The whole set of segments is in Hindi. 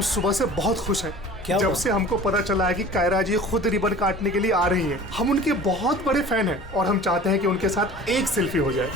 हम सुबह से बहुत खुश हैं। जब से हमको पता चला है कि कायरा जी खुद रिबन काटने के लिए आ रही हैं, हम उनके बहुत बड़े फैन हैं और हम चाहते हैं कि उनके साथ एक सेल्फी हो जाए।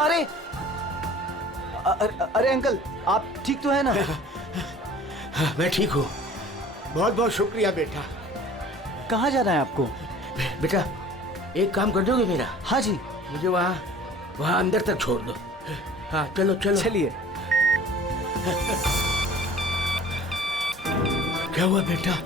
अरे अरे अंकल, आप ठीक तो है ना? मैं ठीक हूँ। बहुत बहुत शुक्रिया बेटा। कहाँ जाना है आपको? बेटा एक काम कर दोगे मेरा? हाँ जी। मुझे वहाँ अंदर तक छोड़ दो। हाँ चलो चलो। चलिए। क्या हुआ बेटा,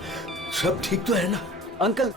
सब ठीक तो है ना? अंकल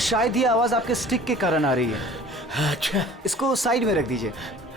शायद ये आवाज आपके स्टिक के कारण आ रही है। अच्छा, इसको साइड में रख दीजिए।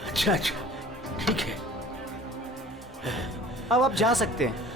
अच्छा अच्छा ठीक है। अब आप जा सकते हैं।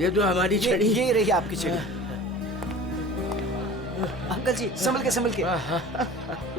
ये जो हमारी छड़ी, ये रही आपकी छड़ी। अंकल जी संभल के।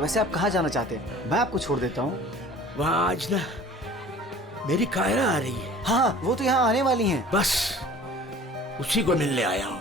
वैसे आप कहाँ जाना चाहते हैं? मैं आपको छोड़ देता हूँ। वहाँ आज ना मेरी कायरा आ रही है। हाँ वो तो यहाँ आने वाली हैं। बस उसी को मिलने आया हूँ।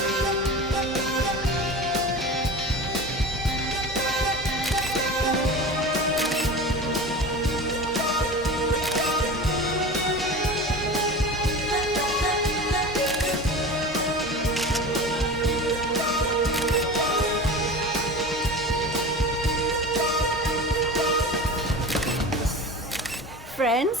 Friends?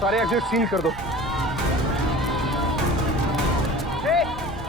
सारे एग्जिट सील कर दो।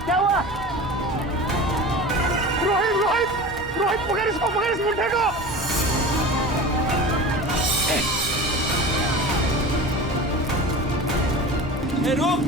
क्या हुआ? रोहित पकड़ इस मुंडे को। रुक।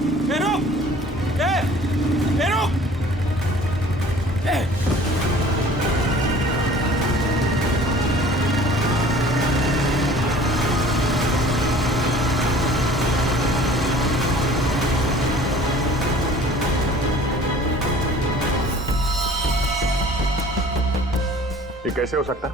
ये कैसे हो सकता?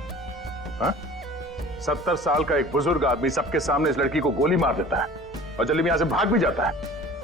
हाँ? 70 साल का एक बुजुर्ग आदमी सबके सामने इस लड़की को गोली मार देता है और जल्दी में यहां से भाग भी जाता है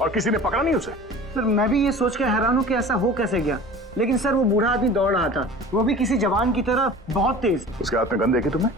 और किसी ने पकड़ा नहीं उसे। सर मैं भी ये सोच के हैरान हूँ कि ऐसा हो कैसे गया, लेकिन सर वो बूढ़ा आदमी दौड़ रहा था, वो भी किसी जवान की तरह बहुत तेज। उसके हाथ में गन देखी तुमने?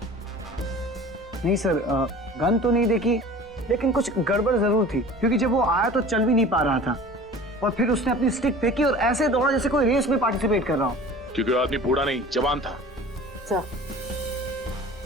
नहीं सर, गन तो नहीं देखी, लेकिन कुछ गड़बड़ जरूर थी, क्योंकि जब वो आया तो चल भी नहीं पा रहा था और फिर उसने अपनी स्टिक फेंकी और ऐसे दौड़ा जैसे कोई रेस में पार्टिसिपेट कर रहा हो। क्योंकि वो आदमी बूढ़ा नहीं जवान था।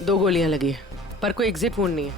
2 गोलियां लगी है पर कोई एग्जिट वुंड नहीं है।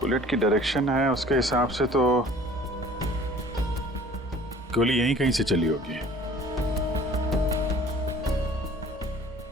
बुलेट की डायरेक्शन है उसके हिसाब से तो गोली यहीं कहीं से चली होगी,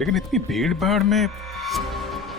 लेकिन इतनी भीड़ भाड़ में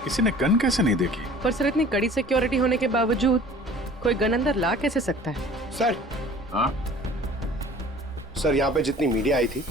किसी ने गन कैसे नहीं देखी? पर सर इतनी कड़ी सिक्योरिटी होने के बावजूद कोई गन अंदर ला कैसे सकता है? सर। हाँ सर, यहाँ पे जितनी मीडिया आई थी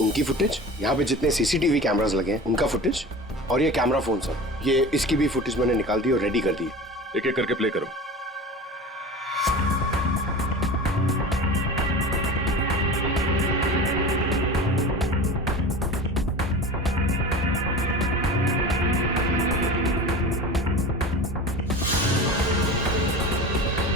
उनकी फुटेज, यहाँ पे जितने सीसीटीवी कैमरास लगे हैं उनका फुटेज, और ये कैमरा फोन सर, ये इसकी भी फुटेज मैंने निकाल दी और रेडी कर दी। एक एक करके प्ले करो।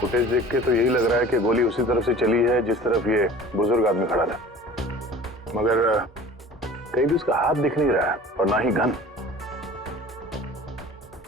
फुटेज देख के तो यही लग रहा है कि गोली उसी तरफ से चली है जिस तरफ ये बुजुर्ग आदमी खड़ा था, मगर कहीं भी उसका हाथ दिख नहीं रहा है और ना ही गन।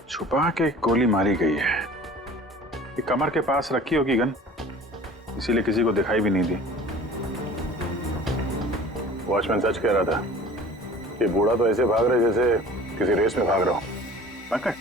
छुपा के गोली मारी गई है। ये कमर के पास रखी होगी गन, इसीलिए किसी को दिखाई भी नहीं दी। वॉचमैन सच कह रहा था, ये बूढ़ा तो ऐसे भाग रहा है जैसे किसी रेस में भाग रहा हो। पंकज,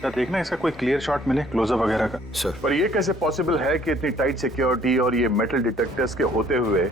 क्या देखना इसका कोई क्लियर शॉट मिले, क्लोजअप वगैरह का। सर पर ये कैसे पॉसिबल है कि इतनी टाइट सिक्योरिटी और ये मेटल डिटेक्टर्स के होते हुए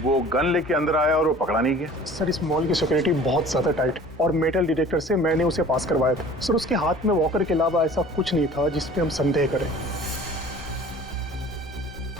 वो गन लेके अंदर आया और वो पकड़ा नहीं गया? सर इस मॉल की सिक्योरिटी बहुत ज्यादा टाइट और मेटल डिटेक्टर से मैंने उसे पास करवाया था। सर उसके हाथ में वॉकर के अलावा ऐसा कुछ नहीं था जिस पे हम संदेह करें।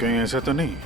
कहीं ऐसा तो नहीं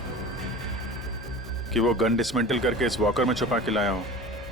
कि वो गन डिसमेंटल करके इस वॉकर में छुपा के लाया हो,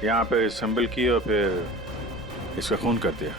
यहाँ पे असेंबल की और फिर इसका खून कर दिया?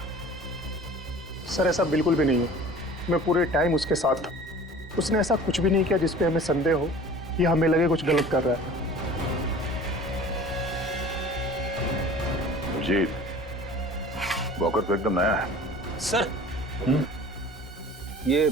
सर ऐसा बिल्कुल भी नहीं है, मैं पूरे टाइम उसके साथ था। उसने ऐसा कुछ भी नहीं किया जिस पे हमें संदेह हो या हमें लगे कुछ गलत कर रहा है। जी, वॉकर तो एकदम नया है। सर ये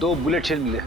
2 बुलेट शेल मिले।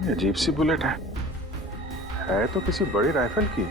ये अजीब सी बुलेट है तो किसी बड़ी राइफल की।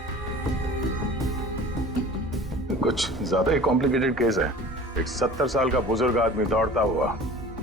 कुछ ज्यादा ही कॉम्प्लिकेटेड केस है। एक 70 साल का बुजुर्ग आदमी दौड़ता हुआ,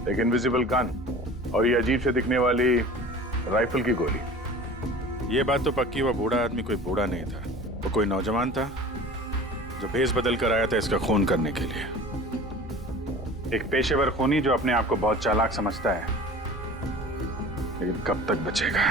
एक इनविजिबल गन और ये अजीब से दिखने वाली राइफल की गोली। ये बात तो पक्की, वो बूढ़ा आदमी कोई बूढ़ा नहीं था, वो कोई नौजवान था जो भेष बदल कर आया था इसका खून करने के लिए। एक पेशेवर खूनी जो अपने आप को बहुत चालाक समझता है, लेकिन कब तक बचेगा?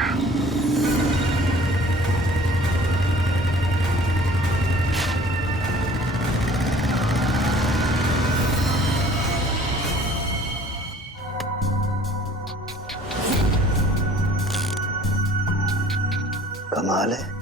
कमाल है,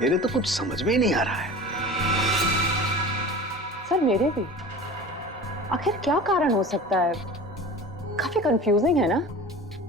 मेरे तो कुछ समझ में ही नहीं आ रहा है। सर मेरे भी। आखिर क्या कारण हो सकता है? काफी कंफ्यूजिंग है ना?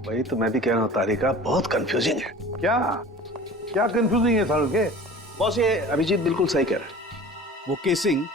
वही तो मैं भी कह रहा हूँ तारिका, बहुत कंफ्यूजिंग है। क्या क्या कंफ्यूजिंग है सालों के? बॉस ये अभिजीत बिल्कुल सही कह रहा है। वो केसिंग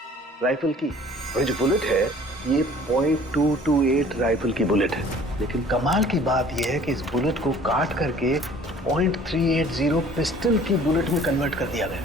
राइफल की और जो बुलेट है ये .228 राइफल की बुलेट है, लेकिन कमाल की बात यह है कि इस बुलेट को काट करके .380 पिस्टल की बुलेट में कन्वर्ट कर दिया गया।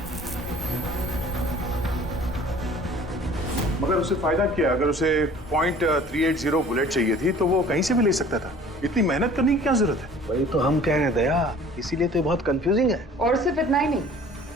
मगर उसे फायदा क्या? अगर उसे .380 बुलेट चाहिए थी तो वो कहीं से भी ले सकता था। इतनी मेहनत करने की क्या जरूरत है? वही तो हम कह रहे हैं दया, इसीलिए तो बहुत कंफ्यूजिंग है। और सिर्फ इतना ही नहीं,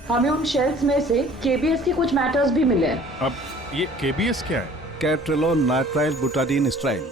हमें उन शेल्स में से केबीएस के कुछ मैटर्स भी मिले हैं। अब ये केबीएस क्या है? कैट्रेलोन नाइट्राइल बुटाडीन स्ट्राइन।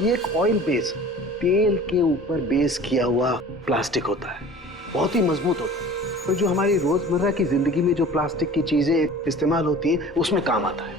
ये एक ऑयल बेस, तेल के ऊपर बेस किया हुआ प्लास्टिक होता है, बहुत ही मजबूत होता है, और जो हमारी रोजमर्रा की जिंदगी में जो प्लास्टिक की चीजें इस्तेमाल होती हैं उसमें काम आता है।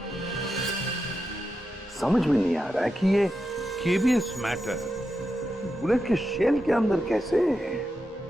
समझ में नहीं आ रहा है कि ये केबीएस मैटर बुलेट के शेल के अंदर कैसे?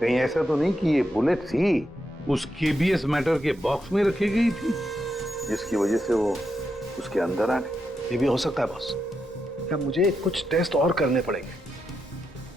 कहीं ऐसा तो नहीं कि ये बुलेट थी उस केबीएस मैटर के बॉक्स में रखी गई थी, जिसकी वजह से वो उसके अंदर आ गए? ये भी हो सकता है बॉस। क्या मुझे कुछ टेस्ट और करने पड़ेंगे?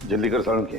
जल्दी कर सालों के,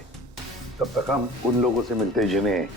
तब तक हम उन लोगों से मिलते जिन्हें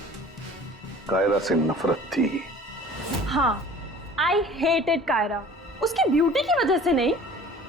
कायरा से नफरत थी। हाँ, आई हेटेड कायरा। उसकी ब्यूटी की वजह से नहीं,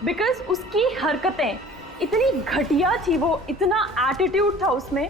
बिकॉज उसकी हरकतें इतनी घटिया थी, वो इतना एटीट्यूड था उसमें,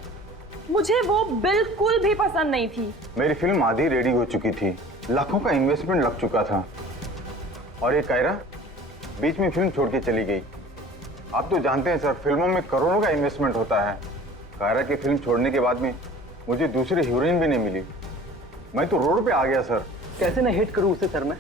मुझे वो बिल्कुल भी पसंद नहीं थी। मेरी फिल्म आधी रेडी हो चुकी थी, लाखों का इन्वेस्टमेंट लग चुका था, और ये कायरा बीच में फिल्म छोड़ के चली गई। आप तो जानते हैं सर, फिल्मों में करोड़ों का इन्वेस्टमेंट होता है। कायरा की फिल्म छोड़ने के बाद में मुझे दूसरी हीरोइन भी नहीं मिली, मैं तो रोड पे आ गया सर। कैसे ना हिट करूं उसे सर, मैं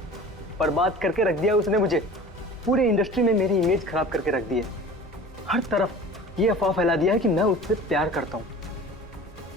बर्बाद करके रख दिया उसने मुझे। पूरी इंडस्ट्री में मेरी इमेज खराब करके रख दी है। हर तरफ ये अफवाह फैला दिया है कि मैं उससे प्यार करता हूँ।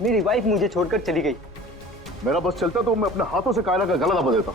मेरी वाइफ मुझे छोड़कर चली गई। मेरा बस चलता तो मैं अपने हाथों से कायरा का गला दबा देता।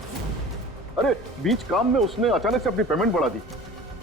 अरे बीच काम में उसने अचानक से अपनी पेमेंट बढ़ा दी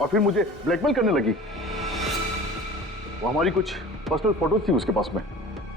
और फिर मुझे ब्लैकमेल करने लगी। वो हमारी कुछ पर्सनल फोटोज थी उसके पास में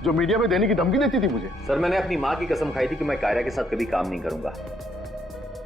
जो मीडिया में देने की धमकी देती थी मुझे। सर मैंने अपनी माँ की कसम खाई थी कि मैं कायरा के साथ कभी काम नहीं करूंगा।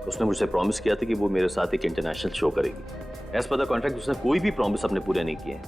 उसने मुझसे प्रॉमिस किया था कि वो मेरे साथ एक इंटरनेशनल शो करेगी। एज पर द कॉन्ट्रैक्ट उसने कोई भी प्रॉमिस अपने पूरे नहीं किए।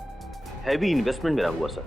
हैवी इन्वेस्टमेंट मेरा हुआ सर,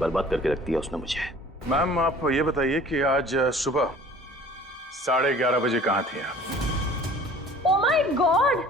बर्बाद करके रख दिया उसने मुझे। मैम आप ये बताइए कि आज सुबह 11:30 बजे कहाँ थी आप? ओह माय गॉड,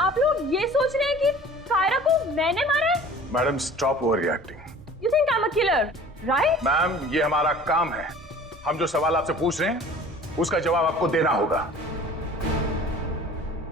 आप लोग ये सोच रहे हैं कि कायरा को मैंने मारा है? Madam stop over reacting. You think I'm a killer, right? Ma'am ये हमारा काम है, हम जो सवाल आपसे पूछ रहे हैं उसका जवाब आपको देना होगा।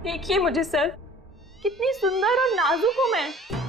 देखिए मुझे सर, कितनी सुंदर और नाजुक हूँ मैं।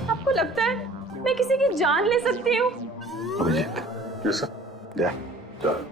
आपको लगता है मैं किसी की जान ले सकती हूँ? Yes sir. या चल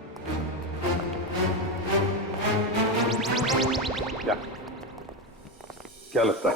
क्या लगता है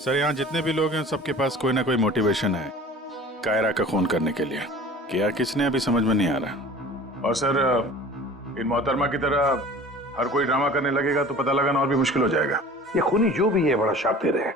सर यहाँ जितने भी लोग हैं सबके पास कोई ना कोई मोटिवेशन है कायरा का खून करने के लिए। क्या किसने अभी समझ में नहीं आ रहा। और सर इन मोहतरमा की तरह हर कोई ड्रामा करने लगेगा तो पता लगाना और भी मुश्किल हो जाएगा। ये खूनी जो भी है बड़ा शातिर है।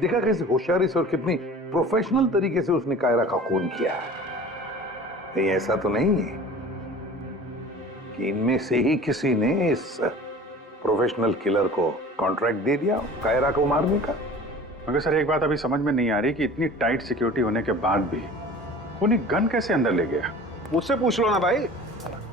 देखा कैसे होशियारी से और कितनी प्रोफेशनल तरीके से उसने कायरा का खून किया। कहीं ऐसा तो नहीं है कि इनमें से ही किसी ने इस प्रोफेशनल किलर को कॉन्ट्रैक्ट दे दिया कायरा को मारने का। मगर सर एक बात अभी समझ में नहीं आ रही कि इतनी टाइट सिक्योरिटी होने के बाद भी खूनी गन कैसे अंदर ले गया। मुझसे पूछ लो ना भाई,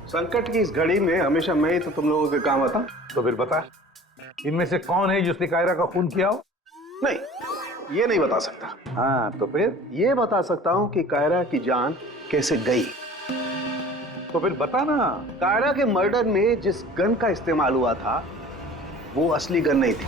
संकट की इस घड़ी में हमेशा मैं ही तो तुम लोगों के काम आता। तो फिर बता इनमें से कौन है जिसने कायरा का खून किया हो? नहीं, ये नहीं बता सकता। हाँ तो फिर ये बता सकता हूँ कि कायरा की जान कैसे गई। तो फिर बता ना। कायरा के मर्डर में जिस गन का इस्तेमाल हुआ था वो असली गन नहीं थी,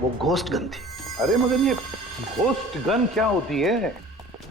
वो घोस्ट गन थी। अरे मगर ये घोस्ट गन क्या होती है?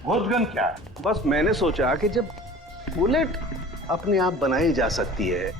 घोस्ट गन क्या है? बस मैंने सोचा कि जब बुलेट अपने आप बनाई जा सकती है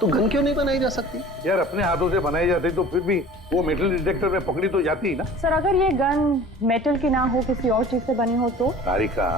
तो गन क्यों नहीं बनाई जा सकती? यार अपने हाथों से बनाई जाती तो फिर भी वो मेटल डिटेक्टर में पकड़ी तो जाती ही ना। सर अगर ये गन मेटल की ना हो किसी और चीज से बनी हो तो? तारिका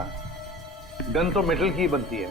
गन तो मेटल की ही बनती है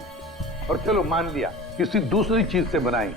और चलो मान लिया किसी दूसरी चीज से बनाई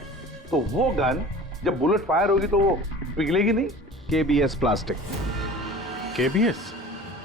तो वो गन जब बुलेट फायर होगी तो वो पिघलेगी नहीं। KBS plastic. KBS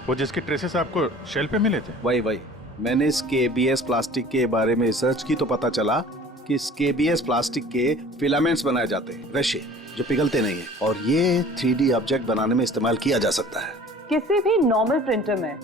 वो जिसके ट्रेसेस आपको शेल पे मिले थे? वही मैंने इस KBS प्लास्टिक के बारे में रिसर्च की तो पता चला कि इस KBS प्लास्टिक के फिलामेंट्स बनाए जाते हैं, रेशे जो पिघलते नहीं है, और ये 3D ऑब्जेक्ट बनाने में इस्तेमाल किया जा सकता है। किसी भी नॉर्मल प्रिंटर में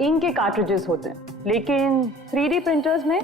इंक के कार्ट्रिजेस होते हैं लेकिन 3D प्रिंटर्स में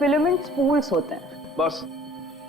फिलामेंट स्पूल्स होते हैं। बस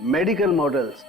medical models,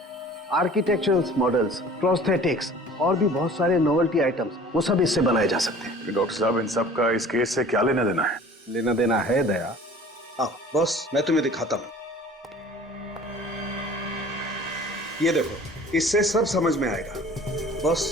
architectural models, prosthetics और भी बहुत सारे नोवेल्टी आइटम्स वो सब इससे बनाए जा सकते हैं। डॉक्टर साहब इन सब का इस केस से क्या लेना देना है? लेना देना है दया। आओ बॉस मैं तुम्हें दिखाता हूँ। ये देखो, इससे सब समझ में आएगा। बॉस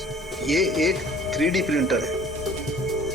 ये एक 3D प्रिंटर है,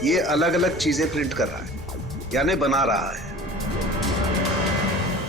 ये अलग अलग चीजें प्रिंट कर रहा है यानी बना रहा है।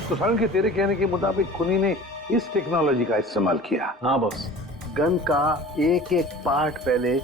तो सारण के तेरे कहने के मुताबिक खूनी ने इस टेक्नोलॉजी का इस्तेमाल किया? हाँ बॉस, गन का एक एक पार्ट पहले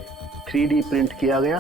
3D प्रिंट किया गया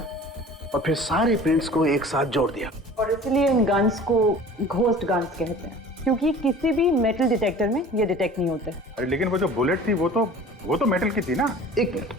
और फिर सारे प्रिंट्स को एक साथ जोड़ दिया। और इसलिए इन गन्स को घोस्ट गन्स कहते हैं क्योंकि किसी भी मेटल डिटेक्टर में ये डिटेक्ट नहीं होते। अरे लेकिन वो जो बुलेट थी वो तो मेटल की थी ना। एक मिनट,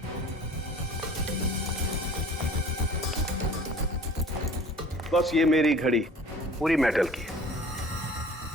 बस ये मेरी घड़ी पूरी मेटल की है।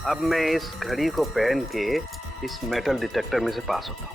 अब मैं इस घड़ी को पहन के इस मेटल डिटेक्टर में से पास होता हूं।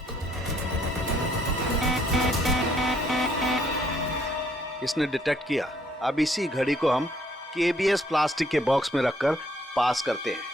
इसने डिटेक्ट किया। अब इसी घड़ी को हम KBS प्लास्टिक के बॉक्स में रखकर पास करते हैं।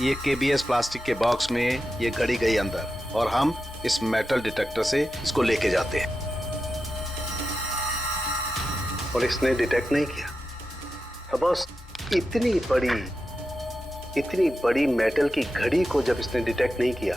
ये KBS प्लास्टिक के बॉक्स में ये घड़ी गई अंदर और हम इस मेटल डिटेक्टर से इसको लेके जाते हैं। और इसने डिटेक्ट नहीं किया। तो बस इतनी बड़ी मेटल की घड़ी को जब इसने डिटेक्ट नहीं किया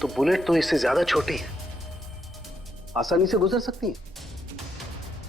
तो बुलेट तो इससे ज्यादा छोटी है, आसानी से गुजर सकती है।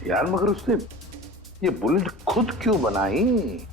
यार मगर उसने ये बुलेट खुद क्यों बनाई?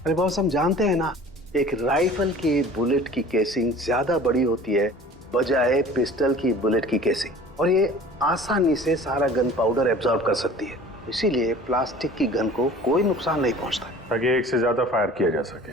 अरे बॉस हम जानते हैं ना, एक राइफल की बुलेट की केसिंग ज्यादा बड़ी होती है बजाय पिस्टल की बुलेट की केसिंग, और ये आसानी से सारा गन पाउडर एब्जॉर्ब कर सकती है। इसीलिए प्लास्टिक की गन को कोई नुकसान नहीं पहुंचता। ताकि एक से ज्यादा फायर किया जा सके।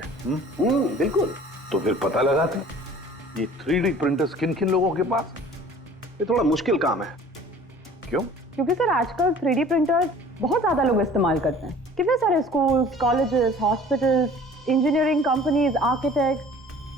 बिल्कुल। तो फिर पता लगाते ये 3D प्रिंटर्स किन किन लोगों के पास है? ये थोड़ा मुश्किल काम है। क्यों? क्योंकि सर आजकल 3D प्रिंटर्स बहुत ज्यादा लोग इस्तेमाल करते हैं। कितने सारे schools, colleges, hospitals, engineering companies, architects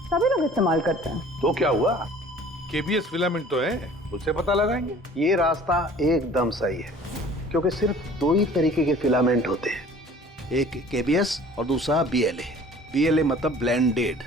सभी लोग इस्तेमाल करते हैं। तो क्या हुआ? केबीएस फिलामेंट तो है, उससे पता लगाएंगे। ये रास्ता एकदम सही है, क्योंकि सिर्फ दो ही तरीके के फिलामेंट होते हैं, एक केबीएस और दूसरा बीएलए। बीएलए मतलब ब्लेंडेड,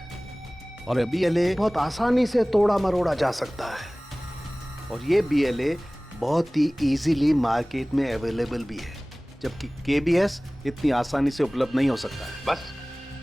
और बीएलए बहुत आसानी से तोड़ा मरोड़ा जा सकता है। और ये बीएलए बहुत ही इजीली मार्केट में अवेलेबल भी है, जबकि केबीएस इतनी आसानी से उपलब्ध नहीं हो सकता है। बस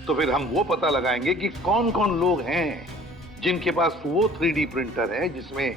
तो फिर हम वो पता लगाएंगे कि कौन कौन लोग हैं जिनके पास वो 3D प्रिंटर है जिसमें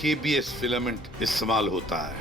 केबीएस फिलामेंट इस्तेमाल होता है।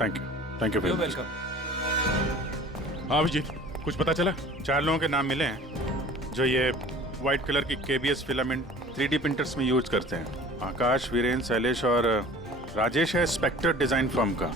Thank you welcome. हाँ अभिजीत, कुछ पता चला? 4 लोगों के नाम मिले हैं जो ये व्हाइट कलर की केबीएस फिलामेंट 3D प्रिंटर्स में यूज करते हैं। आकाश, वीरेन, शैलेश और राजेश है स्पेक्टर डिजाइन फर्म का।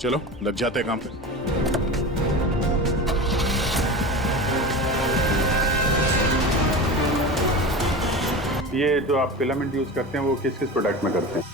चलो लग जाते हैं काम पे। ये जो आप फिलामेंट यूज करते हैं वो किस किस प्रोडक्ट में करते हैं?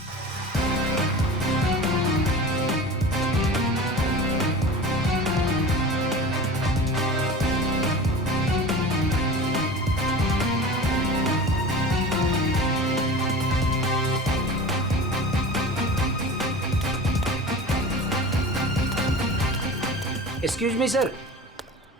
एक्सक्यूज मी सर,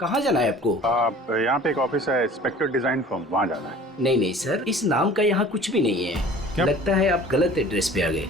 कहाँ जाना है आपको? यहाँ पे एक ऑफिस है स्पेक्टर डिजाइन फर्म, वहाँ जाना है। नहीं नहीं सर, इस नाम का यहाँ कुछ भी नहीं है। क्या? लगता है आप गलत एड्रेस पे आ गए।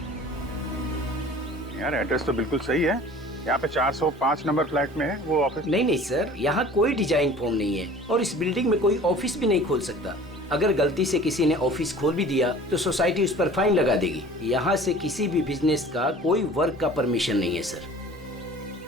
यार एड्रेस तो बिल्कुल सही है, यहाँ पे 405 नंबर फ्लैट में है वो ऑफिस। नहीं नहीं सर, यहाँ कोई डिजाइन फॉर्म नहीं है और इस बिल्डिंग में कोई ऑफिस भी नहीं खोल सकता। अगर गलती से किसी ने ऑफिस खोल भी दिया तो सोसाइटी उस पर फाइन लगा देगी। यहाँ से किसी भी बिजनेस का कोई वर्क का परमिशन नहीं है सर।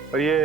और ये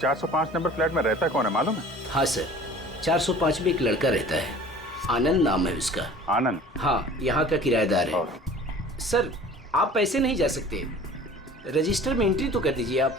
405 नंबर फ्लैट में रहता कौन है मालूम है? हाँ सर, 405 में एक लड़का रहता है, आनंद नाम है उसका। आनंद? हाँ, यहाँ का किराएदार है। सर आप पैसे नहीं जा सकते, रजिस्टर में एंट्री तो कर दीजिए आप।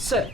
सर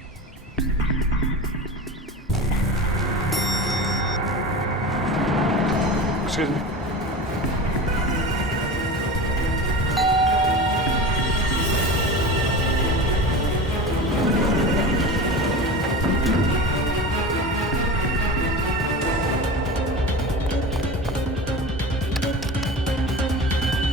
एक्सक्यूज मी,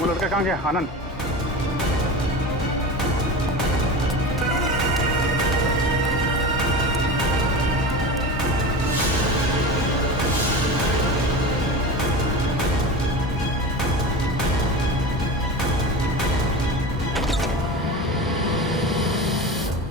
वो लड़का कहाँ गया? आनंद?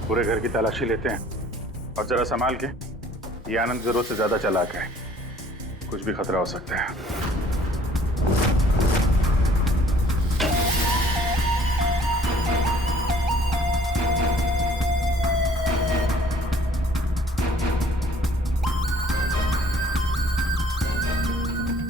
पूरे घर की तलाशी लेते हैं और जरा संभाल के। ये आनंद जरूरत से ज्यादा चालाक है, कुछ भी खतरा हो सकता है।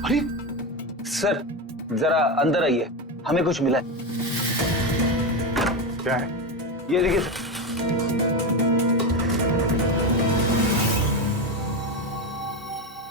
अरे सर जरा अंदर आइए, हमें कुछ मिला है। क्या है? ये देखिए सर।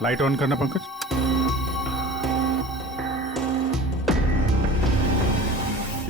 लाइट ऑन करना पंकज।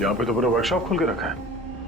यहाँ पे तो पूरा वर्कशॉप खोल के रखा है।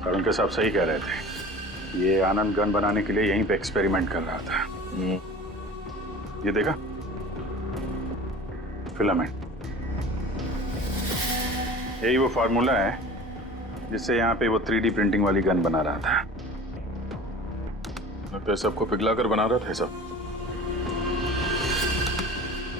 करुण के साहब सही कह रहे थे, ये आनंद गन बनाने के लिए यहीं पे एक्सपेरिमेंट कर रहा था। ये देखा फिलामेंट, यही वो फार्मूला है जिससे यहाँ पे वो 3D प्रिंटिंग वाली गन बना रहा था। लगता है सबको पिघला कर बना रहा था सब।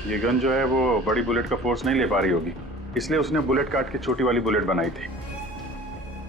ये गन जो है वो बड़ी बुलेट का फोर्स नहीं ले पा रही होगी, इसलिए उसने बुलेट काट के छोटी वाली बुलेट बनाई थी,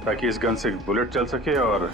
ताकि इस गन से बुलेट चल सके और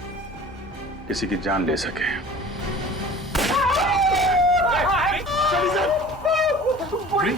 किसी की जान ले सके। अभी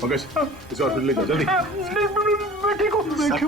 पंकज इसे हॉस्पिटल ले जाओ जल्दी। मैं ठीक हूँ।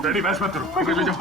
रेडी बस मत करो, पंकज ले जाओ।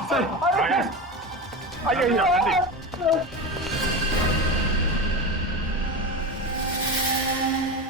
आइए।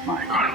माय गॉड,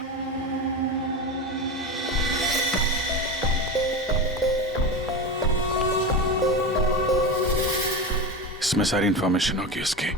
इसमें सारी इंफॉर्मेशन होगी उसकी।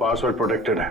पासवर्ड प्रोटेक्टेड है।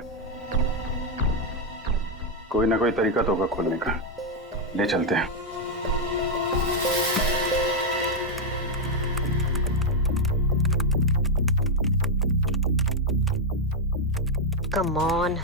कोई ना कोई तरीका तो होगा खोलने का, ले चलते हैं। Come on.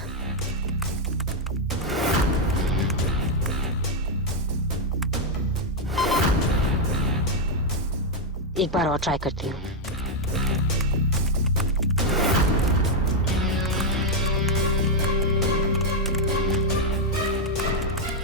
एक बार और ट्राई करती हूँ।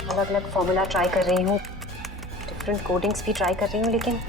अलग अलग फॉर्मूला ट्राई कर रही हूँ, डिफरेंट कोडिंग्स भी ट्राई कर रही हूँ, लेकिन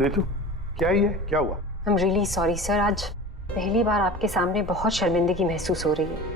रितु, क्या ही है, क्या हुआ? I'm really sorry सर, आज पहली बार आपके सामने बहुत शर्मिंदगी महसूस हो रही है।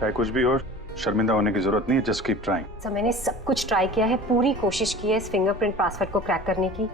चाहे कुछ भी हो, शर्मिंदा होने की जरूरत नहीं है, जस्ट कीप ट्राइंग। सर मैंने सब कुछ ट्राई किया है, पूरी कोशिश की है इस फिंगरप्रिंट पासवर्ड को क्रैक करने की,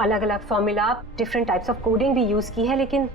अलग अलग formula, different types of coding भी यूज की है, लेकिन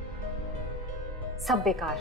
सब बेकार।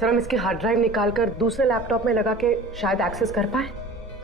सर हम इसकी हार्ड ड्राइव निकाल कर दूसरे लैपटॉप में लगा के शायद एक्सेस कर पाए।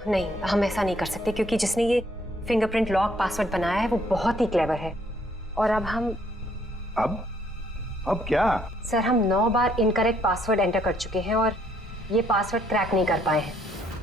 नहीं, हम ऐसा नहीं कर सकते क्योंकि जिसने ये फिंगरप्रिंट लॉक पासवर्ड बनाया है वो बहुत ही क्लेवर है। और अब हम अब क्या? सर हम 9 बार इनकरेक्ट पासवर्ड एंटर कर चुके हैं और ये पासवर्ड क्रैक नहीं कर पाए हैं।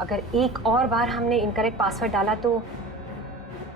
अगर एक और बार हमने इनकरेक्ट पासवर्ड डाला तो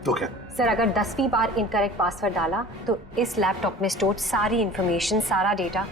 क्या? सर अगर 10वीं बार इनकरेक्ट पासवर्ड डाला तो इस लैपटॉप में स्टोर्ड सारी इंफॉर्मेशन, सारा डेटा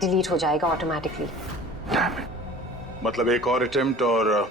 डिलीट हो जाएगा ऑटोमेटिकली। मतलब एक और अटेम्प्ट और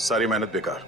सारी मेहनत बेकार।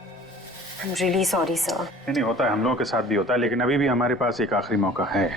I'm really sorry sir। नहीं होता है, हम लोगों के साथ भी होता है, लेकिन अभी भी हमारे पास एक आखिरी मौका है।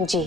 जी,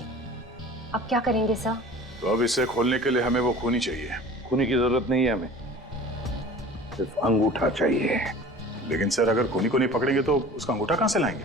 अब क्या करेंगे सर? तो अब इसे खोलने के लिए हमें वो खूनी चाहिए। खूनी की जरूरत नहीं है हमें, सिर्फ अंगूठा चाहिए। लेकिन सर अगर खूनी को नहीं पकड़ेंगे तो उसका अंगूठा कहां से लाएंगे?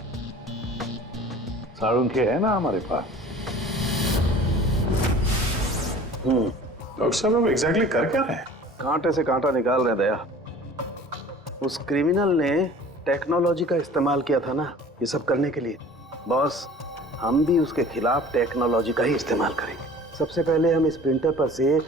साड़ुंखे है ना हमारे पास। डॉक्टर साहब अब एग्जैक्टली कर क्या रहे हैं? कांटे से कांटा निकाल रहे दया। उस क्रिमिनल ने टेक्नोलॉजी का इस्तेमाल किया था ना ये सब करने के लिए। बॉस, हम भी उसके खिलाफ टेक्नोलॉजी का ही इस्तेमाल करेंगे। सबसे पहले हम इस प्रिंटर पर से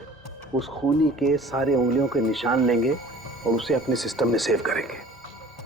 उस खूनी के सारे उंगलियों के निशान लेंगे और उसे अपने सिस्टम में सेव करेंगे,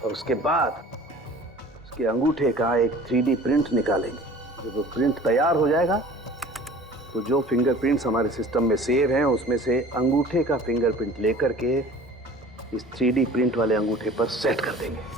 और उसके बाद उसके अंगूठे का एक 3D प्रिंट निकालेंगे। जब वो प्रिंट तैयार हो जाएगा तो जो फिंगरप्रिंट्स हमारे सिस्टम में सेव हैं उसमें से अंगूठे का फिंगरप्रिंट लेकर के इस 3D प्रिंट वाले अंगूठे पर सेट कर देंगे।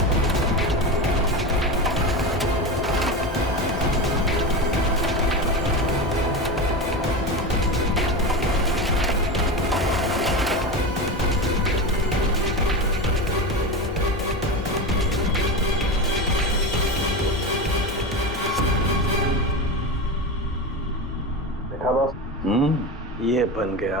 ये बन गया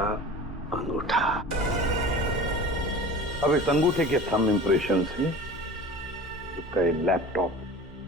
अंगूठा। अब इस अंगूठे के थंब इंप्रेशन से उसका ये लैपटॉप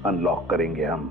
अनलॉक करेंगे हम।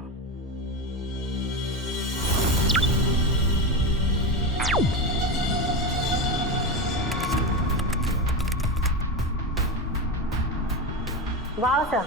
वाह सर,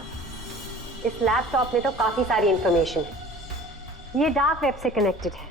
इस लैपटॉप में तो काफी सारी इंफॉर्मेशन है। ये डार्क वेब से कनेक्टेड है।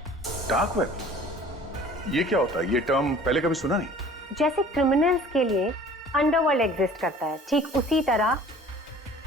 Dark web? ये क्या होता है? ये टर्म पहले कभी सुना नहीं। जैसे क्रिमिनल्स के लिए अंडरवर्ल्ड एग्जिस्ट करता है, ठीक उसी तरह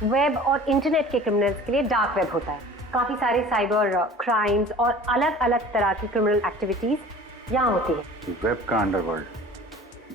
वेब और इंटरनेट के क्रिमिनल्स के लिए डार्क वेब होता है। काफी सारे साइबर क्राइम्स और अलग अलग तरह की क्रिमिनल एक्टिविटीज यहाँ होती है। वेब का अंडरवर्ल्ड,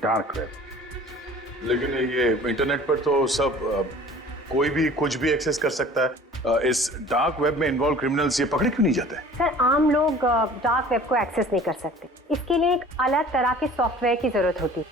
डार्क वेब। लेकिन ये इंटरनेट पर तो सब कोई भी कुछ भी एक्सेस कर सकता है। इस डार्क वेब में इन्वॉल्व क्रिमिनल्स ये पकड़े क्यों नहीं जाते? सर, आम लोग डार्क वेब को एक्सेस नहीं कर सकते। इसके लिए एक अलग तरह के सॉफ्टवेयर की जरूरत होती है।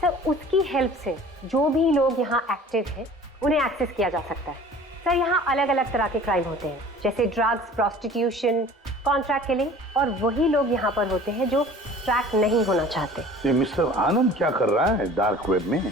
सर, उसकी हेल्प से जो भी लोग यहाँ एक्टिव हैं उन्हें एक्सेस किया जा सकता है। सर, यहाँ अलग अलग तरह के क्राइम होते हैं, जैसे ड्रग्स, प्रोस्टिट्यूशन, कॉन्ट्रैक्ट किलिंग, और वही लोग यहाँ पर होते हैं जो ट्रैक नहीं होना चाहते। ये मिस्टर आनंद क्या कर रहा है डार्क वेब में?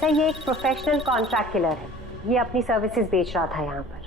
सर, ये एक प्रोफेशनल कॉन्ट्रैक्ट किलर है। ये अपनी सर्विसेज बेच रहा था यहाँ पर।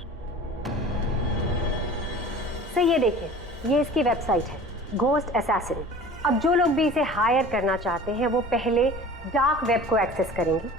सर, ये देखिए, ये इसकी वेबसाइट है, घोस्ट असैसिन। अब जो लोग भी इसे हायर करना चाहते हैं वो पहले डार्क वेब को एक्सेस करेंगे,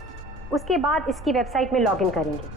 उसके बाद इसकी वेबसाइट में लॉगिन करेंगे,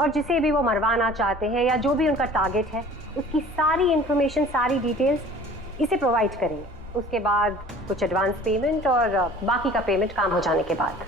और जिसे भी वो मरवाना चाहते हैं या जो भी उनका टारगेट है उसकी सारी इंफॉर्मेशन, सारी डिटेल्स इसे प्रोवाइड करेंगे। उसके बाद कुछ एडवांस पेमेंट और बाकी का पेमेंट काम हो जाने के बाद।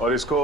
और इसको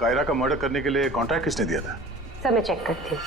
कायरा का मर्डर करने के लिए कॉन्ट्रैक्ट किसने दिया था? सर, मैं चेक करती हूँ।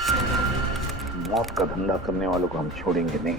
मौत का धंधा करने वालों को हम छोड़ेंगे नहीं।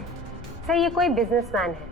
सर, ये कोई बिजनेसमैन है,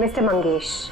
मिस्टर मंगेश।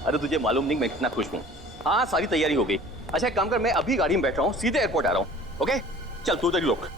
अरे तुझे मालूम नहीं मैं कितना खुश हूँ। हाँ, सारी तैयारी हो गई। अच्छा, एक काम कर, मैं अभी गाड़ी में बैठ रहा हूँ, सीधे एयरपोर्ट आ रहा हूँ। ओके, चल तू उधर ही रुक।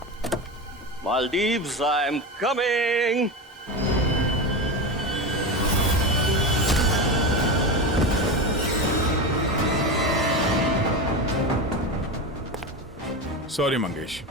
Maldives, I am coming. Sorry Mangesh,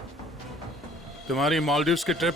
तुम्हारी मालदीव्स की ट्रिप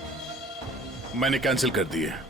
मैंने कैंसिल कर दी है।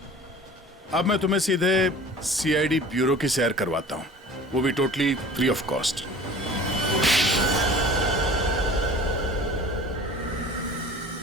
अब मैं तुम्हें सीधे सीआईडी ब्यूरो की सैर करवाता हूँ, वो भी टोटली फ्री ऑफ कॉस्ट।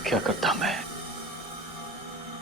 क्या करता मैं?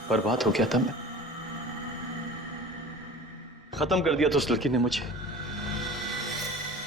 बर्बाद हो गया था मैं। खत्म कर दिया तो उस लड़की ने मुझे,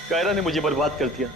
कायरा ने मुझे बर्बाद कर दिया।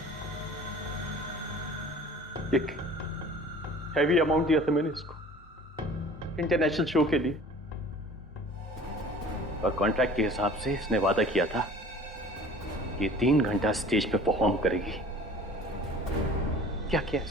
एक हैवी अमाउंट दिया था मैंने इसको इंटरनेशनल शो के लिए, और कॉन्ट्रैक्ट के हिसाब से इसने वादा किया था कि 3 घंटा स्टेज पे परफॉर्म करेगी। क्या किया?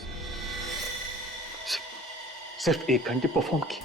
सिर्फ 1 घंटे परफॉर्म की,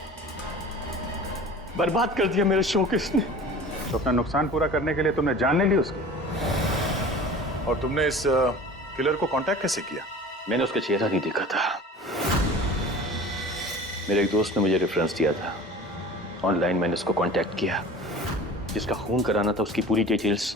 बर्बाद कर दिया मेरे शो को इसने। तो अपना नुकसान पूरा करने के लिए तुमने जान ले ली उसकी, और तुमने इस किलर को कांटेक्ट कैसे किया? मैंने उसका चेहरा नहीं देखा था। मेरे एक दोस्त ने मुझे रेफरेंस दिया था, ऑनलाइन मैंने उसको कांटेक्ट किया। जिसका खून कराना था उसकी पूरी डिटेल्स,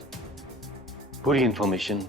पूरी इंफॉर्मेशन,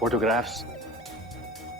फोटोग्राफ्स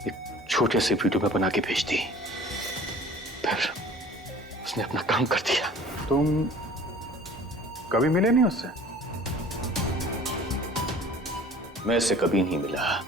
एक छोटे से वीडियो में बना के भेज दी। फिर उसने अपना काम कर दिया। तुम कभी मिले नहीं उससे? मैं इससे कभी नहीं मिला,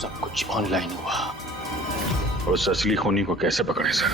सब कुछ ऑनलाइन हुआ। और उस असली खूनी को कैसे पकड़े सर?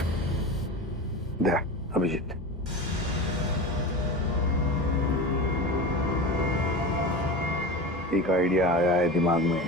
अभिजीत, एक आइडिया आया है दिमाग में।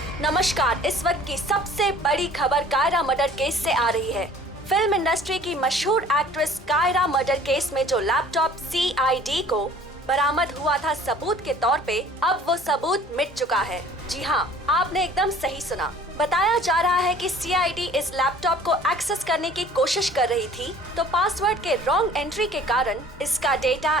नमस्कार, इस वक्त की सबसे बड़ी खबर कायरा मर्डर केस से आ रही है। फिल्म इंडस्ट्री की मशहूर एक्ट्रेस कायरा मर्डर केस में जो लैपटॉप CID को बरामद हुआ था सबूत के तौर पे, अब वो सबूत मिट चुका है। जी हाँ, आपने एकदम सही सुना। बताया जा रहा है कि CID इस लैपटॉप को एक्सेस करने की कोशिश कर रही थी, तो पासवर्ड के रॉन्ग एंट्री के कारण इसका डेटा,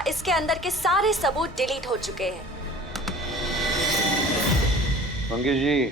इसके अंदर के सारे सबूत डिलीट हो चुके हैं। मंगेश जी,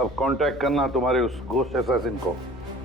अब कांटेक्ट करना तुम्हारे उस घोस्ट असैसिन को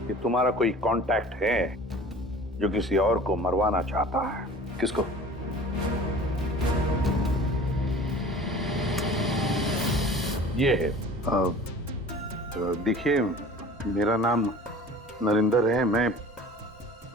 कि तुम्हारा कोई कांटेक्ट है जो किसी और को मरवाना चाहता है। किसको? ये है। देखिए, मेरा नाम नरेंद्र है। मैं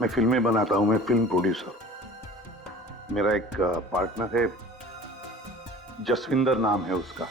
फिल्में बनाता हूँ, मैं फिल्म प्रोड्यूसर। मेरा एक पार्टनर है, जसविंदर नाम है उसका।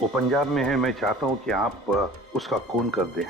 वो पंजाब में है। मैं चाहता हूँ कि आप उसका खून कर दें।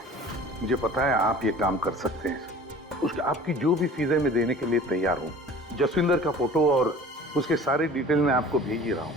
मुझे पता है आप ये काम कर सकते हैं। उसके आपकी जो भी फीसें मैं देने के लिए तैयार हूँ। जसविंदर का फोटो और उसके सारे डिटेल मैं आपको भेज ही रहा हूँ।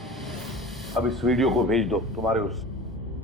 अब इस वीडियो को भेज दो तुम्हारे उस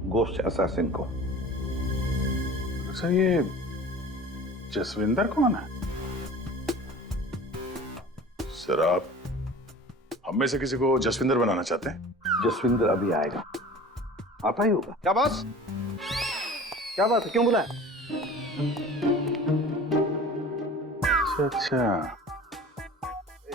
घोस्ट असैसिन को। अच्छा, ये जसविंदर कौन है? सर, आप हम में से किसी को जसविंदर बनाना चाहते हैं? जसविंदर अभी आएगा, आता ही होगा। क्या बॉस? क्या बात है, क्यों बुलाया? अच्छा,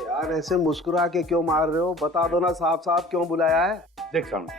यार ऐसे मुस्कुरा के क्यों मार रहे हो? बता दो ना साफ साफ क्यों बुलाया है। देख साउंड,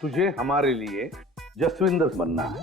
तुझे हमारे लिए जसविंदर बनना है।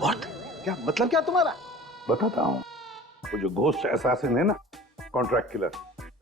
What? क्या मतलब क्या तुम्हारा? बताता हूँ। वो जो घोस्ट असैसिन है ना, कॉन्ट्रैक्ट किलर,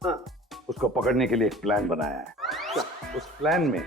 हाँ। उसको पकड़ने के लिए एक प्लान बनाया है। क्या? उस प्लान में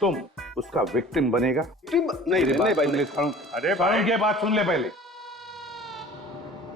तुम उसका विक्टिम बनेगा। नहीं भाई, अरे भाई की बात सुन ले पहले।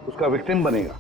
उसका विक्टिम बनेगा,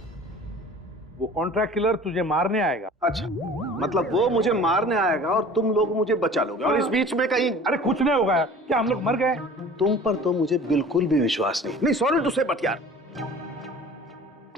वो कॉन्ट्रैक्ट किलर तुझे मारने आएगा। अच्छा, मतलब वो मुझे मारने आएगा और तुम लोग मुझे बचा लोगे, और इस बीच में कहीं अरे कुछ नहीं होगा। क्या हम लोग मर गए? तुम पर तो मुझे बिल्कुल भी विश्वास नहीं। सॉरी टू से, बट यार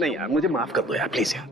नहीं यार, मुझे माफ कर दो यार, प्लीज यार।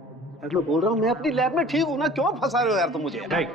मैं बोल रहा हूँ, मैं अपनी लैब में ठीक हूँ ना, क्यों फंसा रहे हो यार तुम मुझे? नहीं,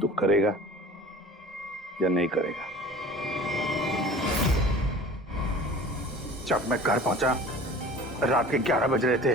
तू करेगा या नहीं करेगा? जब मैं घर पहुंचा, रात के 11 बज रहे थे,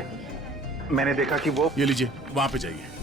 मैंने देखा कि वो, ये लीजिए, वहां पे जाइए।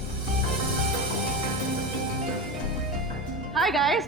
Hi guys,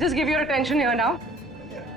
just give your attention here now.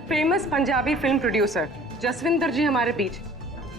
Famous Punjabi film producer Jasvinder ji हमारे बीच।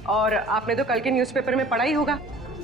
और आपने तो कल के न्यूज़पेपर में पढ़ा ही होगा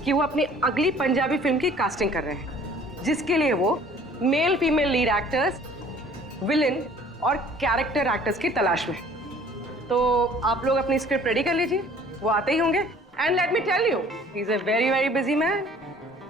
कि वो अपनी अगली पंजाबी फिल्म की कास्टिंग कर रहे हैं, जिसके लिए वो male female lead actors, villain और कैरेक्टर एक्टर्स की तलाश में। तो आप लोग अपनी स्क्रिप्ट रेडी कर लीजिए, वो आते ही होंगे। And let me tell you, he is a very very busy man.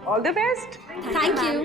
All the best. Thank you.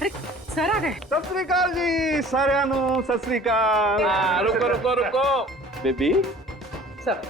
अरे सर आ गए। सत श्री अकाल जी, साਰਿਆਂ ਨੂੰ सत श्री अकाल। रुको बेबी। सर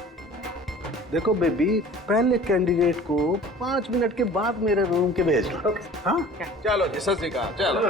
देखो बेबी, पहले कैंडिडेट को 5 मिनट के बाद मेरे रूम के भेज लो। हाँ, चलो जी, सत श्री अकाल। चलो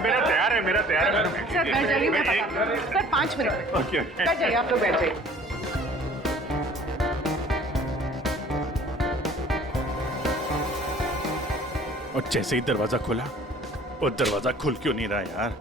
मेरा तैयार है। सर बैठ जाइए, मैं बता दूं। सर 5 मिनट में बैठ जाइए, आप लोग बैठ जाइए। और जैसे ही दरवाजा खुला, और दरवाजा खुल क्यों नहीं रहा यार?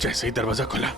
जैसे ही दरवाजा खुला,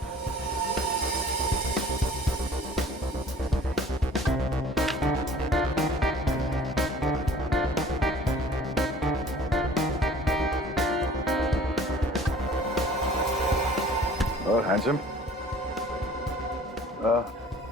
और हैंडसम,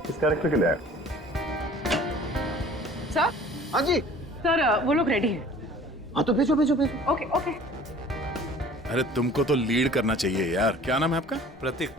किस कैरेक्टर के लिए आए? सर। हाँ जी सर, वो लोग रेडी हैं। हाँ तो भेजो। Okay okay. अरे तुमको तो लीड करना चाहिए यार। क्या नाम है आपका? प्रतीक।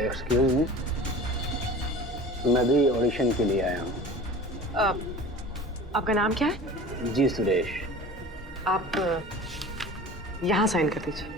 एक्सक्यूज मी, मैं भी ऑडिशन के लिए आया हूँ। आपका नाम क्या है? जी सुरेश। आप यहाँ साइन कर दीजिए।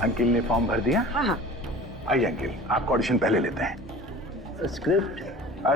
अंकिल ने फॉर्म भर दिया? हाँ। आइए अंकिल, आपका ऑडिशन पहले लेते हैं।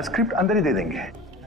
स्क्रिप्ट अंदर ही दे देंगे।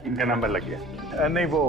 इनका नंबर लग गया। नहीं, वो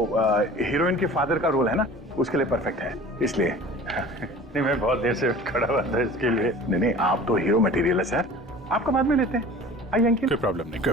हीरोइन के फादर का रोल है ना, उसके लिए परफेक्ट है, इसलिए। नहीं, मैं बहुत देर से खड़ा हुआ था इसके लिए। नहीं, आप तो हीरो मटेरियल है सर, आपका बाद में लेते हैं। आइए अंकिल। कोई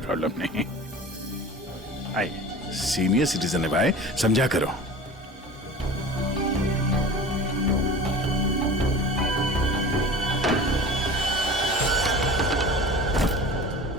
प्रॉब्लम नहीं। आइए, सीनियर सिटीजन है भाई, समझा करो।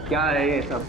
क्या है ये सब?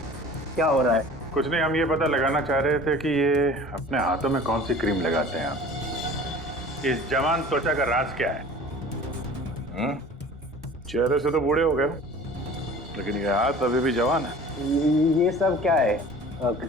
क्या हो रहा है? कुछ नहीं, हम ये पता लगाना चाह रहे थे कि ये अपने हाथों में कौन सी क्रीम लगाते हैं आप। इस जवान त्वचा का राज क्या है? चेहरे से तो बूढ़े हो गए हो, लेकिन ये हाथ अभी भी जवान है। ये सब क्या है?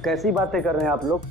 कैसी बातें कर रहे हैं आप लोग?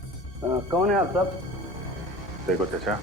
कौन है आप सब? देखो चाचा,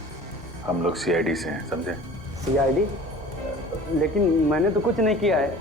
हम लोग CID से हैं, समझे? CID? लेकिन मैंने तो कुछ नहीं किया है।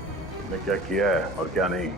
मैं क्या किया है और क्या नहीं,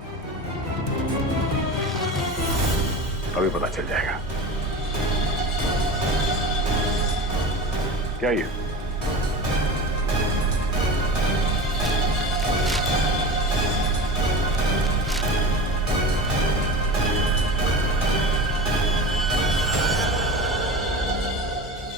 अभी पता चल जाएगा। क्या ये?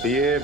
तो ये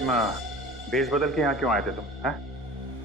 भेष बदल के यहाँ क्यों आए थे तुम? हैं?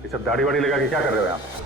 ये सब दाढ़ी वाड़ी लगा के क्या कर रहे हो यहाँ पे?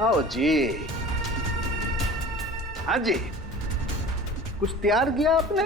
आओ जी। हाँ जी, कुछ तैयार किया आपने?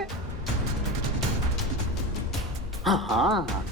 हाँ हाँ,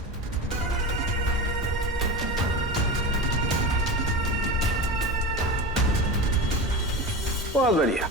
बहुत बढ़िया।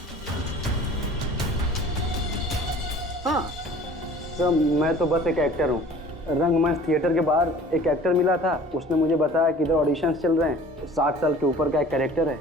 हाँ सर, मैं तो बस एक एक्टर हूँ। रंगमंच थिएटर के बाहर एक एक्टर मिला था, उसने मुझे बताया कि इधर ऑडिशंस चल रहे हैं, 60 साल के ऊपर का एक कैरेक्टर है,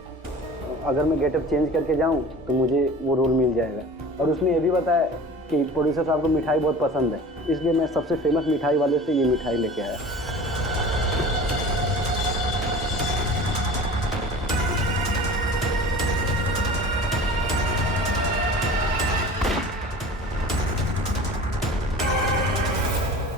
अगर मैं गेटअप चेंज करके जाऊँ तो मुझे वो रोल मिल जाएगा। और उसने ये भी बताया कि प्रोड्यूसर साहब को मिठाई बहुत पसंद है, इसलिए मैं सबसे फेमस मिठाई वाले से ये मिठाई लेके आया।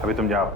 अभी तुम जाओ,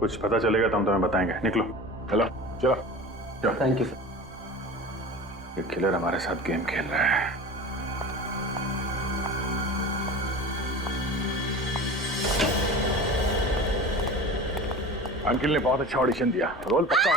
कुछ पता चलेगा तो हम तुम्हें बताएंगे। निकलो, चलो चलो चलो। Thank you sir. ये किलर हमारे साथ गेम खेल रहा है। अंकिल ने बहुत अच्छा ऑडिशन दिया, रोल पक्का।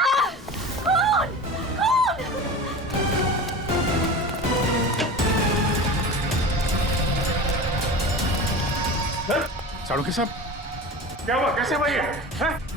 साड़ू साहब, क्या हुआ? कैसे हुआ ये?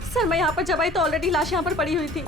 सर मैं यहाँ पर जब आई तो ऑलरेडी लाश यहाँ पर पड़ी हुई थी।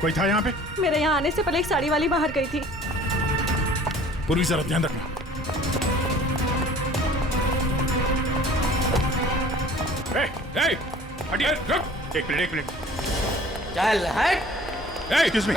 कोई था यहाँ पे? मेरे यहाँ आने से पहले एक साड़ी वाली बाहर गई थी। पूर्वी जरा ध्यान रखना। हटिए, रुक। एक मिनट। चल हट। Excuse me.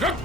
रुक।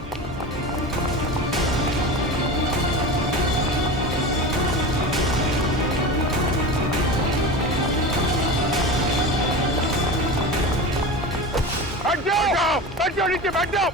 बैठ जाओ नीचे, बैठ जाओ।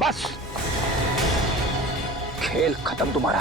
बस खेल खत्म तुम्हारा।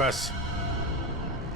बस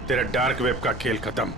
तेरा डार्क वेब का खेल खत्म।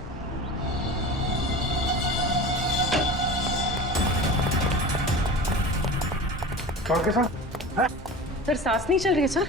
डॉक्टर साहब, सर सांस नहीं चल रही है सर।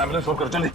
एम्बुलेंस फोन कर, चले।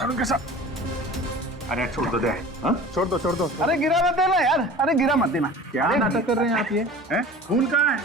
अरुण के साथ। अरे छोड़ दो दे। हाँ? छोड़ दो। अरे गिरा मत देना यार, अरे गिरा मत देना। क्या नाटक कर रहे हैं आप ये? हैं? खून कहाँ है?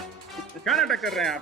क्या नाटक कर रहे हैं आप?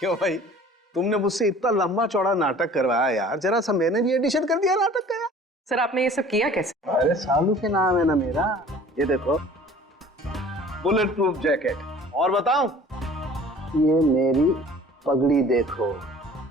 क्यों भाई, तुमने मुझसे इतना लंबा चौड़ा नाटक करवाया यार, जरा सा मैंने भी एडिशन कर दिया नाटक का यार। सर आपने ये सब किया कैसे? अरे सालू के नाम है ना मेरा। ये देखो, बुलेट प्रूफ जैकेट। और बताऊं, ये मेरी पगड़ी देखो,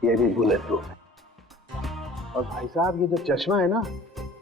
ये भी बुलेट प्रूफ है। और भाई साहब, ये जो चश्मा है ना,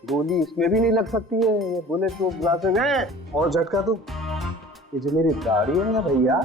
गोली इसमें भी नहीं लग सकती है, ये बुलेट प्रूफ ग्लासेस हैं। और झटका तू, ये जो मेरी दाढ़ी है ना भैया,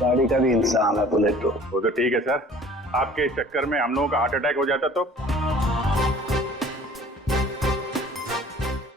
दाढ़ी का भी इंसान है बुलेट प्रूफ। वो तो ठीक है सर, आपके चक्कर में हम लोगों का हार्ट अटैक हो जाता तो